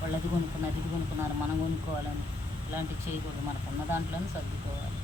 వాళ్ళు అది కొనుక్కున్నారు, ఇది కొనుక్కున్నారు, మనం కొనుక్కోవాలని ఇలాంటివి చేయకూడదు. మనకు ఉన్న దాంట్లోనే సర్దుకోవాలి.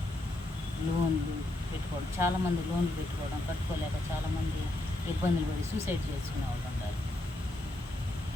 లోన్లు పెట్టుకోవడం, చాలామంది లోన్లు పెట్టుకోవడం కట్టుకోలేక చాలామంది ఇబ్బందులు పడి సూసైడ్ చేసుకునే వాళ్ళు ఉంటారు.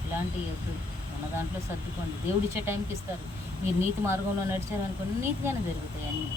ఇలాంటివి ఎప్పుడు ఉన్న దాంట్లో సర్దుకోండి. దేవుడిచ్చే టైంకి ఇస్తారు. మీరు నీతి మార్గంలో నడిచారనుకోండి, నీతిగానే జరుగుతాయి అన్నీ.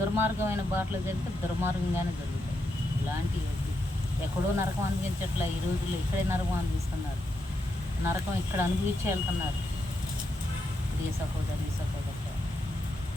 దుర్మార్గమైన బాటలో జరిగితే దుర్మార్గంగానే జరుగుతాయి. ఇలాంటివి ఎక్కడో నరకం అనిపించట్లా. ఈ రోజుల్లో ఇక్కడే నరకం అనిపిస్తున్నారు. నరకం ఇక్కడ అనుభవించి వెళ్తున్నారు. ప్రియ సహోదరి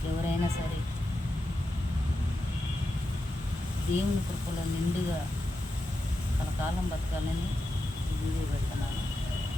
ఎవరైనా సరే దేవుని కృపలో నిండుగా కలకాలం బతకాలని వీడియో పెడుతున్నాను.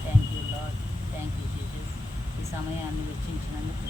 Thank you lord, thank you Jesus. ఈ సమయాన్ని వెచ్చించినందుకు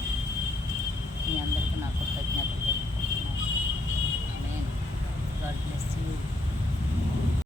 గాడ్ బ్లెస్ యూ.